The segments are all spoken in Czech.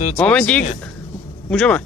Momentík, můžeme.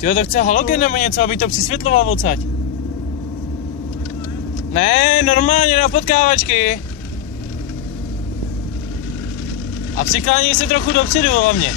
Tyjo, to chce halogen nebo něco, aby to přisvětloval odsaď. Ne, normálně na potkávačky. A přikláněj se trochu dopředu hlavně.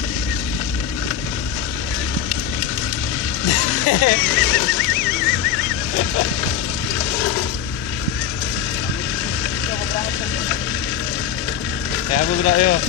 Já budu brát, jo.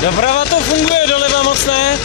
Doprava to funguje, doleva moc ne.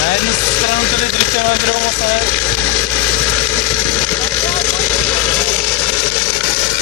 Na jednu stranu tady driftujeme, na druhou moc ne.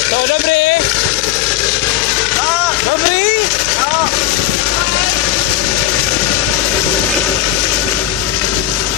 To je dobrý. Dobrý?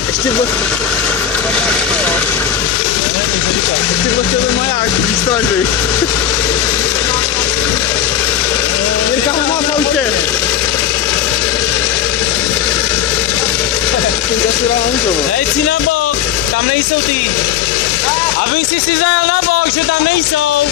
Ještě vlastně ten maják, výstražný. Jirka ho má v autě. Dej si na bok, tam nejsou ty. Aby si zajel na bok, že tam nejsou.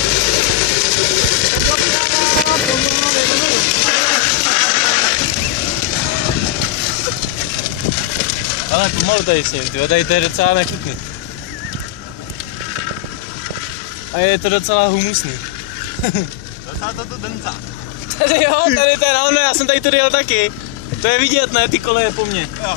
Ale pomalu tady s ním, tady to je docela nechutný. A je to docela humusný. Docela to dnca. Tady jo, tady ten, ale ne, já jsem tady to jel taky. To je vidět, ne, ty koleje po mně. Jo.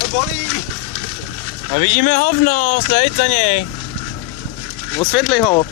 To bolí. A vidíme hovno, stojí za něj. Osvětli ho.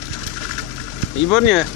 Výborně.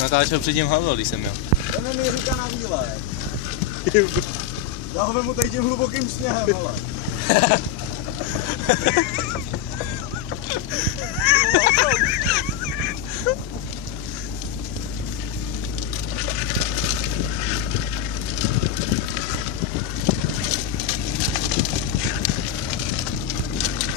Natáčel předtím hovno, když jsem měl. To mi říká na výlet. Já ho vemu tady tím hlubokým sněhem, ale.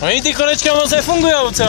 Oni ty kolečka moc nefungujou, co?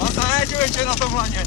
A ne, člověče, na tom hlaně.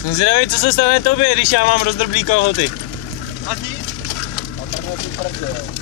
Jsem zvědavý, co se stane tobě, když já mám rozdrblý kalhoty. A nic?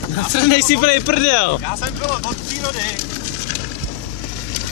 Natrhnej si prej prdel. Já jsem byl od přírody.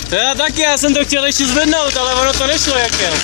To já taky, já jsem to chtěl ještě zvednout, ale ono to nešlo jak jel.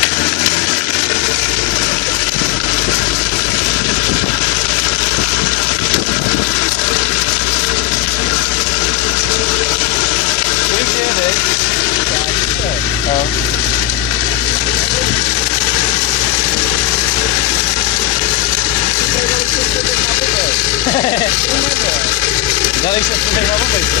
Dali se spodek na bobejce.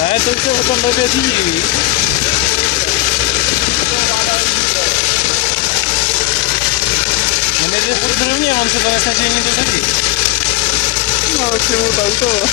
Ne, to už se o tom blbě řídí, víš? On jde furt rovně, on se to nesnaží ani dosadit. Mám přimut auto.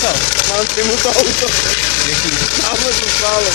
Co? Mám přimut auto. Děkuji. Máme to stále.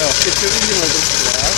Jo. Teď se vidíme trošku, ne?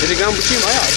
Teď nám bučí maják.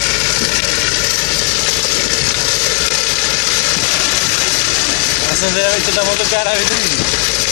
Já jsem zvědavý, co ta motokára vydrží.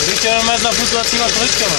Bych chtěl mít na flutuacíma kolečkama.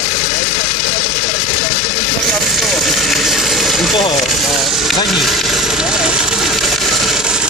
U toho, no, zadní.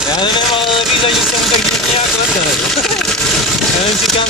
Já nevím, ale levý zadní se mu tak díky nějak lete. Já nevím, říkám,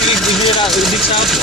když šápnu.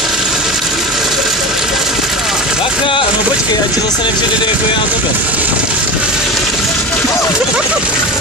Bacha, no počkej, ať se zase nepředjede jako já tebe.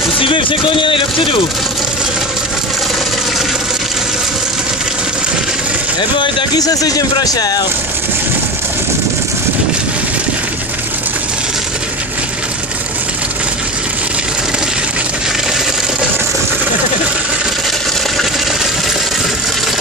Musí být překloněný dopředu. Neboj, taky jsem si tím prošel.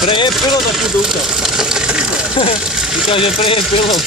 Prej je pilot, tak to ukaz. Říkal, že prej je pilot.